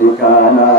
ঠিকানা।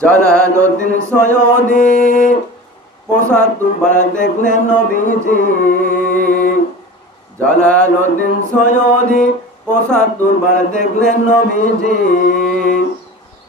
জালালউদ্দিন সৈয়দী ৭৫ বার দেখলেন নবীজি। জালালউদ্দিন সৈয়দী ৭৫ বার দেখলেন নবীজি।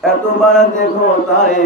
এতবার দেখো তারে,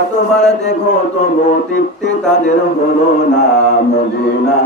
এতবার দেখো তবু তৃপ্তি তাদের হলো না। মদিনা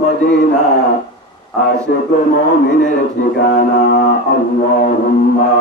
মদিনা আশিক মুমিনের ঠিকানা। আল্লাহুম্মা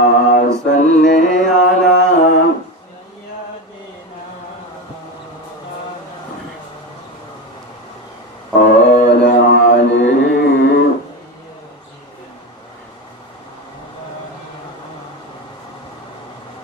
সাল্লি আলা আলা আলী।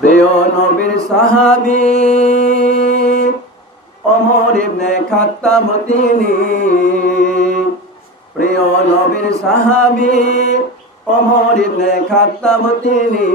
প্রিয় নবীর সাহাবী ওমর ইবনে খাত্তাব তিনি। প্রিয় নবীর সাহাবী ওমর ইবনে খাত্তাব তিনি।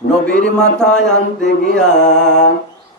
নবীর মাথায় আনতে গিয়া,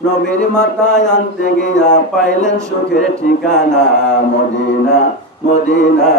নবীর মাথায় আনতে গিয়া পাইলেন সুখের ঠিকানা। মদিনা মদিনা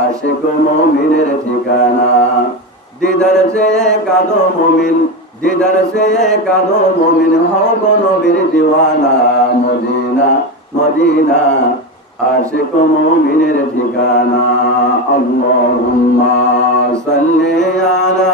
আশিক মুমিনের ঠিকানা। দিদার চেয়ে কাঁদো মুমিন, দিদার চেয়ে কাঁদো মুমিন, হও গো নবীর দিওয়ানা। মদিনা মদিনা আশিক মুমিনের ঠিকানা। আল্লাহুম্মা সাল্লি আলা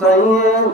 সাইয়্যিদ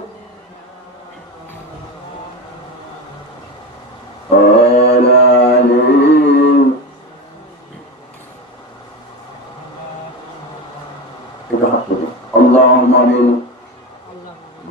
আলা আলী। अल्लाहुम्मा आमीन।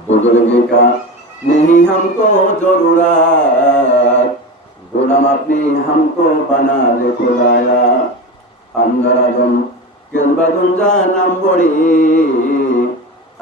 बुजुर्गी का नहीं हमको जरूरत, गुलाम अपनी हमको बना दे खुदाया। अंदरादम किलबादुन जानम बड़ी,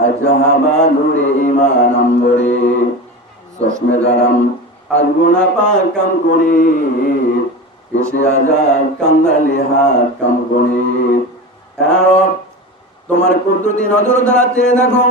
अजहाबा नूरे ईमानम बड़ी। चश्मे दाराम अलगुना पाकम कोनी, किसी आजाद कंदली हाथ कम कोनी। তোমার কুদরতি নজর দ্বারা চেয়ে দেখো,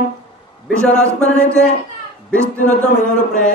বিশাল আসমানের নিচে বিস্তীর্ণ জমিনের উপরে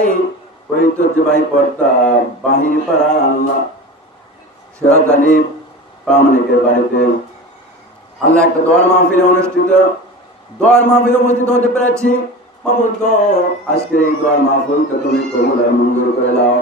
ঐতিহ্যবাহী পর্দা বাহির পাড়া আল্লাহ সিরাজানি প্রামাণিকের বাড়িতে আল্লাহ একটা দোয়ার মাহফিলে অনুষ্ঠিত, দোয়ার মাহফিলে উপস্থিত হতে পেরেছি। মাহমুদ গো, আজকে এই দোয়ার মাহফিলকে তুমি কবুল আর মঞ্জুর করে দাও।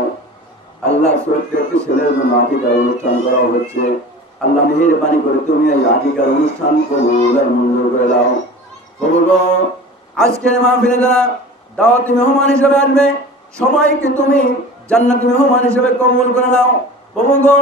আল্লাহ ছোট্ট একটি ছেলের জন্য আকিকার অনুষ্ঠান করা হচ্ছে। আল্লাহ মেহেরবানি করে তুমি এই আকিকার অনুষ্ঠান কবুল আর মঞ্জুর করে দাও। কবুল গো, আজকের মাহফিলে যারা দাওয়াতি মেহমান হিসেবে আসবে সবাইকে তুমি জান্নাতি মেহমান হিসেবে কবুল করে নাও। কবুল গো,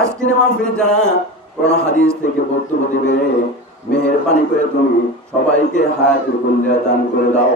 আজকের মাহফিলে যারা কোরআন হাদিস থেকে বক্তব্য দিবে মেহেরবানি করে তুমি সবাইকে হায়াতুল কুল্লিয়া দান করে দাও।